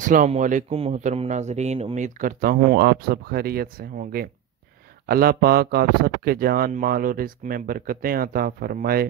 السلام علیکم محترم ناظرین، امید کرتا ہوں آپ سب خیریت سے ہوں گے۔ اللہ پاک آپ سب کے جان مال اور رزق میں برکتیں عطا فرمائے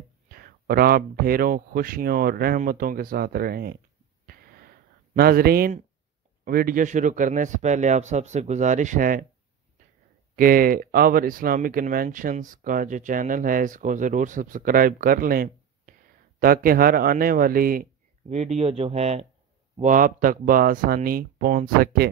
اور آپ ڈھیروں خوشیوں اور رحمتوں کے ساتھ رہیں۔ ناظرین، ویڈیو شروع کرنے سے پہلے آپ سب سے گزارش ہے کہ آور اسلامک انوینشنز کا جو چینل ہے اس کو ضرور سبسکرائب کر لیں تاکہ ہر آنے والی ویڈیو جو ہے وہ آپ تک بآسانی پہنچ سکے۔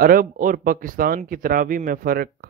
عرب اور پاکستان کی تراویح میں فرق۔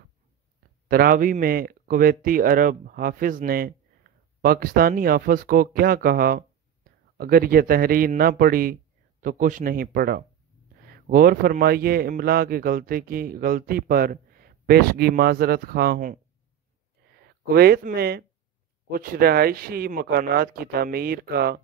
تراویح میں کویتی عرب حافظ نے پاکستانی حافظ کو کیا کہا؟ اگر یہ تحریر نہ پڑھی تو کچھ نہیں پڑھا۔ غور فرمائیے، املا کی غلطی پر پیشگی معذرت خواہ ہوں۔ کویت میں کچھ رہائشی مکانات کی تعمیر کا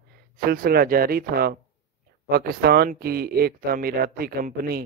سلسلہ جاری تھا۔ پاکستان کی ایک تعمیراتی کمپنی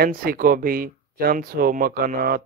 NC کو بھی چند سو مکانات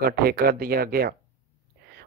کا ٹھیکہ دیا گیا۔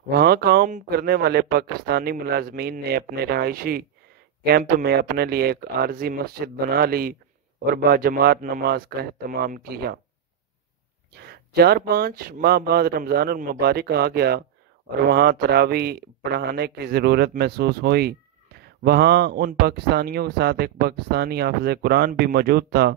وہاں کام کرنے والے پاکستانی ملازمین نے اپنے رہائشی کیمپ میں اپنے لیے ایک عارضی مسجد بنا لی اور باجماعت نماز کا اہتمام کیا۔ 4-5 ماہ بعد رمضان المبارک آ گیا اور وہاں تراویح پڑھانے کی ضرورت محسوس ہوئی۔ وہاں ان پاکستانیوں کے ساتھ ایک پاکستانی حافظ قرآن بھی موجود تھا،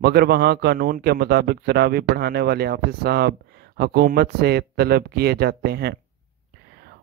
مگر وہاں قانون کے مطابق تراویح پڑھانے والے حافظ صاحب حکومت سے طلب کیے جاتے ہیں۔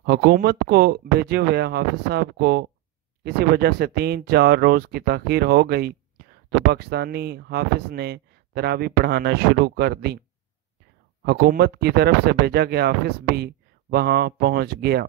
حکومت کو بھیجے ہوئے حافظ صاحب کو کسی وجہ سے 3-4 روز کی تاخیر ہو گئی تو پاکستانی حافظ نے تراویح پڑھانا شروع کر دی۔ حکومت کی طرف سے بھیجا گیا حافظ بھی وہاں پہنچ گیا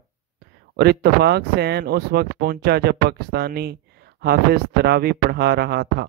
اور اتفاق سے عین اس وقت پہنچا جب پاکستانی حافظ تراویح پڑھا رہا تھا۔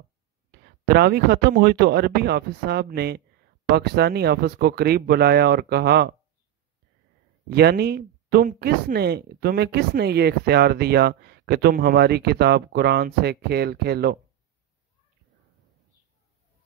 تراویح ختم ہوئی تو عربی حافظ صاحب نے پاکستانی حافظ کو قریب بلایا اور کہا، یعنی تمہیں کس نے یہ اختیار دیا کہ تم ہماری کتاب قرآن سے کھیل کھیلو؟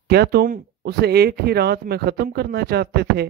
کیا تم اسے ایک ہی رات میں ختم کرنا چاہتے تھے؟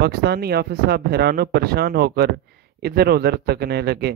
پاکستانی حافظ صاحب حیران و پریشان ہو کر ادھر ادھر تکنے لگے۔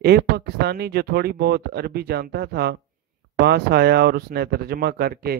ایک پاکستانی جو تھوڑی بہت عربی جانتا تھا پاس آیا اور اس نے ترجمہ کر کے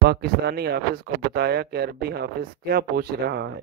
پاکستانی حافظ کو بتایا کہ عربی حافظ کیا پوچھ رہا ہے۔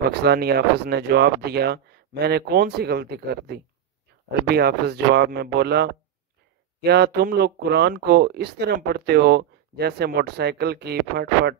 پاکستانی حافظ نے جواب دیا، میں نے کون سی غلطی کر دی؟ عربی حافظ جواب میں بولا، کیا تم لوگ قرآن کو اس طرح پڑھتے ہو جیسے موٹر سائیکل کی پھٹ پھٹ؟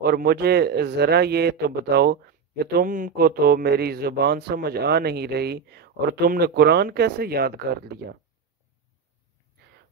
اور مجھے ذرا یہ تو بتاؤ کہ تم کو تو میری زبان سمجھ آ نہیں رہی اور تم نے قرآن کیسے یاد کر لیا؟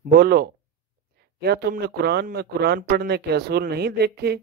بولو، کیا تم نے قرآن میں قرآن پڑھنے کے اصول نہیں دیکھے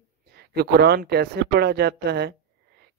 کہ قرآن کیسے پڑھا جاتا ہے؟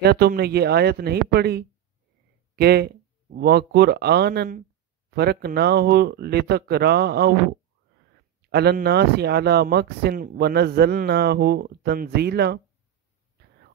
کیا تم نے یہ آیت نہیں پڑھی کہ وَقُرْآنًا فَرَقْنَاهُ لِتَقْرَأَهُ عَلَى النَّاسِ عَلَى مُكْثٍ وَنَزَّلْنَاهُ تَنزِيلًا؟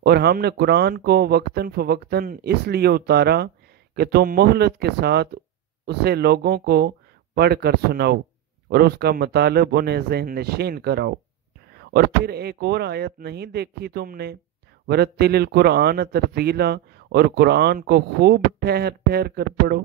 اور ہم نے قرآن کو وقتاً فوقتاً اس لیے اتارا کہ تم مہلت کے ساتھ اسے لوگوں کو پڑھ کر سناؤ اور اس کا مطالب انہیں ذہن نشین کراؤ۔ اور پھر ایک اور آیت نہیں دیکھی تم نے، وَرَتِّلِ الْقُرْآنَ تَرْتِیلًا، اور قرآن کو خوب ٹھہر ٹھہر کر پڑھو۔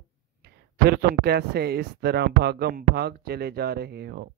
پھر تم کیسے اس طرح بھاگم بھاگ چلے جا رہے ہو؟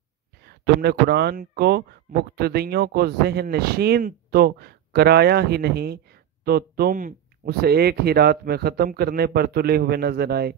تم نے قرآن کو مقتدیوں کو ذہن نشین تو کرایا ہی نہیں تو تم اسے ایک ہی رات میں ختم کرنے پر تلے ہوئے نظر آئے۔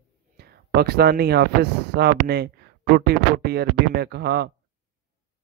پاکستانی حافظ صاحب نے ٹوٹی پھوٹی عربی میں کہا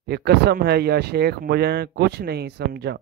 کہ قسم ہے یا شیخ، مجھے کچھ نہیں سمجھا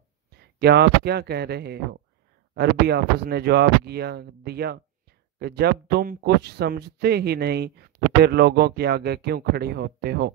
کہ آپ کیا کہہ رہے ہو۔ عربی حافظ نے جواب دیا کہ جب تم کچھ سمجھتے ہی نہیں تو پھر لوگوں کے آگے کیوں کھڑے ہوتے ہو؟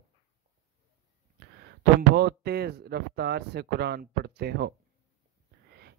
تم بہت تیز رفتار سے قرآن پڑھتے ہو۔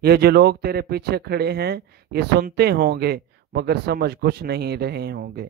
یہ جو لوگ تیرے پیچھے کھڑے ہیں یہ سنتے ہوں گے مگر سمجھ کچھ نہیں رہے ہوں گے۔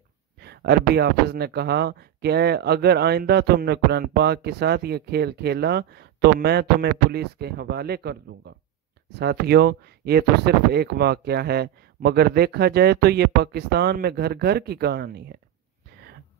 عربی حافظ نے کہا کہ اگر آئندہ تم نے قرآن پاک کے ساتھ یہ کھیل کھیلا تو میں تمہیں پولیس کے حوالے کر دوں گا۔ ساتھیو، یہ تو صرف ایک واقعہ ہے مگر دیکھا جائے تو یہ پاکستان میں گھر گھر کی کہانی ہے۔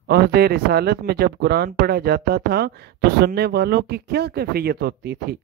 عہد رسالت میں جب قرآن پڑھا جاتا تھا تو سننے والوں کی کیا کیفیت ہوتی تھی؟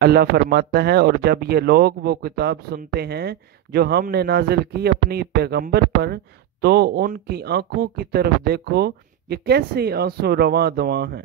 اللہ فرماتا ہے، اور جب یہ لوگ وہ کتاب سنتے ہیں جو ہم نے نازل کی اپنی پیغمبر پر تو ان کی آنکھوں کی طرف دیکھو، یہ کیسے آنسو رواں دواں ہیں۔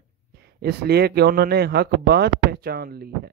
اس لیے کہ انہوں نے حق بات پہچان لی ہے۔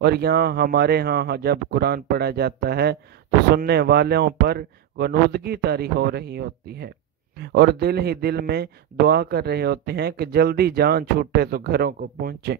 اور یہاں ہمارے ہاں جب قرآن پڑھا جاتا ہے تو سننے والوں پر غنودگی طاری ہو رہی ہوتی ہے، اور دل ہی دل میں دعا کر رہے ہوتے ہیں کہ جلدی جان چھوٹے تو گھروں کو پہنچیں،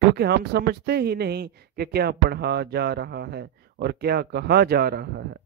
کیونکہ ہم سمجھتے ہی نہیں کہ کیا پڑھا جا رہا ہے اور کیا کہا جا رہا ہے۔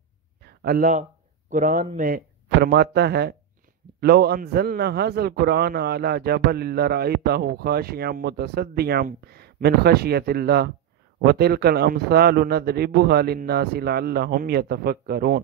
اللہ قرآن میں فرماتا ہے لو انزلنا هذا القرآن على جبل لرأيته خاشعا متصدعا من خشية الله وتلك الأمثال نضربها للناس لعلهم يتفكرون۔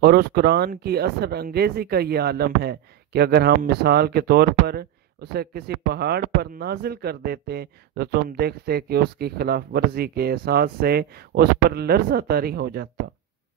اور اس قرآن کی اثر انگیزی کا یہ عالم ہے کہ اگر ہم مثال کے طور پر اسے کسی پہاڑ پر نازل کر دیتے تو تم دیکھتے کہ اس کی خلاف ورزی کے احساس سے اس پر لرزہ طاری ہو جاتا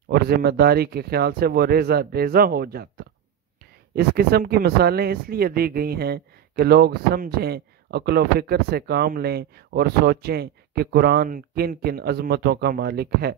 اور ذمہ داری کے خیال سے وہ ریزہ ریزہ ہو جاتا۔ اس قسم کی مثالیں اس لیے دی گئی ہیں کہ لوگ سمجھیں، عقل و فکر سے کام لیں اور سوچیں کہ قرآن کن کن عظمتوں کا مالک ہے،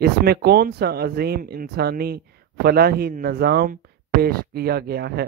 اس میں کون سا عظیم انسانی فلاحی نظام پیش کیا گیا ہے،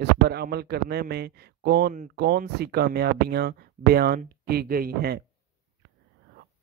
اس پر عمل کرنے میں کون کون سی کامیابیاں بیان کی گئی ہیں،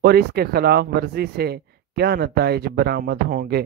اور اس کے خلاف ورزی سے کیا نتائج برآمد ہوں گے۔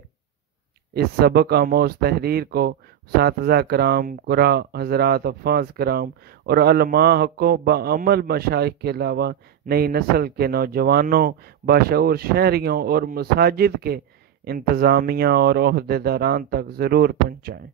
اس سبق آموز تحریر کو اساتذہ کرام، قراء حضرات، حفاظ کرام اور علماء حق و بعمل مشائخ کے علاوہ نئی نسل کے نوجوانوں، باشعور شہریوں اور مساجد کے انتظامیہ اور عہدیداران تک ضرور پہنچائیں۔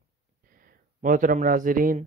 محترم ناظرین،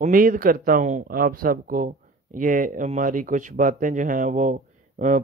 امید کرتا ہوں آپ سب کو یہ ہماری کچھ باتیں جو ہیں وہ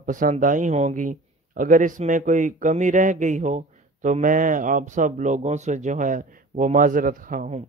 پسند آئی ہوں گی۔ اگر اس میں کوئی کمی رہ گئی ہو تو میں آپ سب لوگوں سے جو ہے وہ معذرت خواہ ہوں۔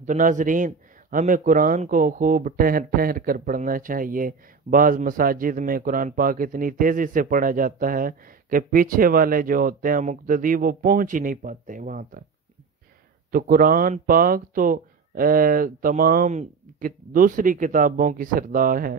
تو ناظرین، ہمیں قرآن کو خوب ٹھہر ٹھہر کر پڑھنا چاہیے۔ بعض مساجد میں قرآن پاک اتنی تیزی سے پڑھا جاتا ہے کہ پیچھے والے جو ہوتے ہیں مقتدی وہ پہنچ ہی نہیں پاتے وہاں تک۔ تو قرآن پاک تو تمام دوسری کتابوں کی سردار ہے،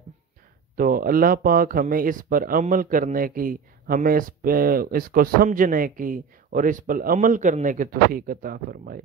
تو اللہ پاک ہمیں اس پر عمل کرنے کی، ہمیں اس کو سمجھنے کی اور اس پر عمل کرنے کی توفیق عطا فرمائے۔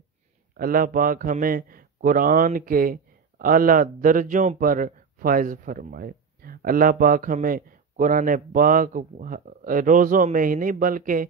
اللہ پاک ہمیں قرآن کے اعلیٰ درجوں پر فائز فرمائے۔ اللہ پاک ہمیں قرآن پاک روزوں میں ہی نہیں بلکہ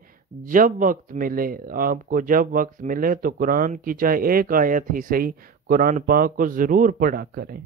جب وقت ملے، آپ کو جب وقت ملے تو قرآن کی چاہے ایک آیت ہی صحیح قرآن پاک کو ضرور پڑھا کریں۔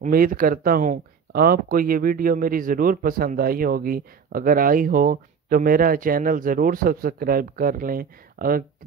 امید کرتا ہوں آپ کو یہ ویڈیو میری ضرور پسند آئی ہوگی۔ اگر آئی ہو تو میرا چینل ضرور سبسکرائب کر لیں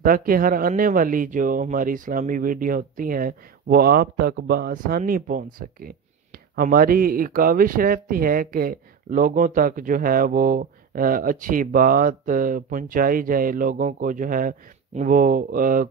تاکہ ہر آنے والی جو ہماری اسلامی ویڈیو ہوتی ہے وہ آپ تک بآسانی پہنچ سکے۔ ہماری کاوش رہتی ہے کہ لوگوں تک جو ہے وہ اچھی بات پہنچائی جائے، لوگوں کو جو ہے وہ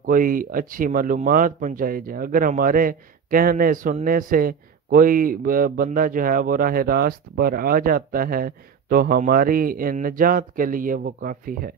کوئی اچھی معلومات پہنچائی جائے۔ اگر ہمارے کہنے سننے سے کوئی بندہ جو ہے وہ راہ راست پر آ جاتا ہے تو ہماری نجات کے لیے وہ کافی ہے۔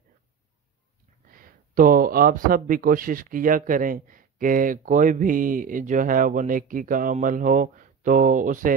تو آپ سب بھی کوشش کیا کریں کہ کوئی بھی جو ہے وہ نیکی کا عمل ہو تو اسے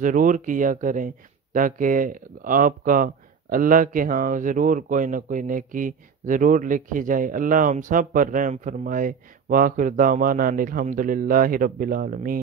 ضرور کیا کریں تاکہ آپ کا اللہ کے ہاں ضرور کوئی نہ کوئی نیکی ضرور لکھی جائے۔ اللہ ہم سب پر رحم فرمائے۔ وآخر دعوانا الحمدللہ رب العالمین۔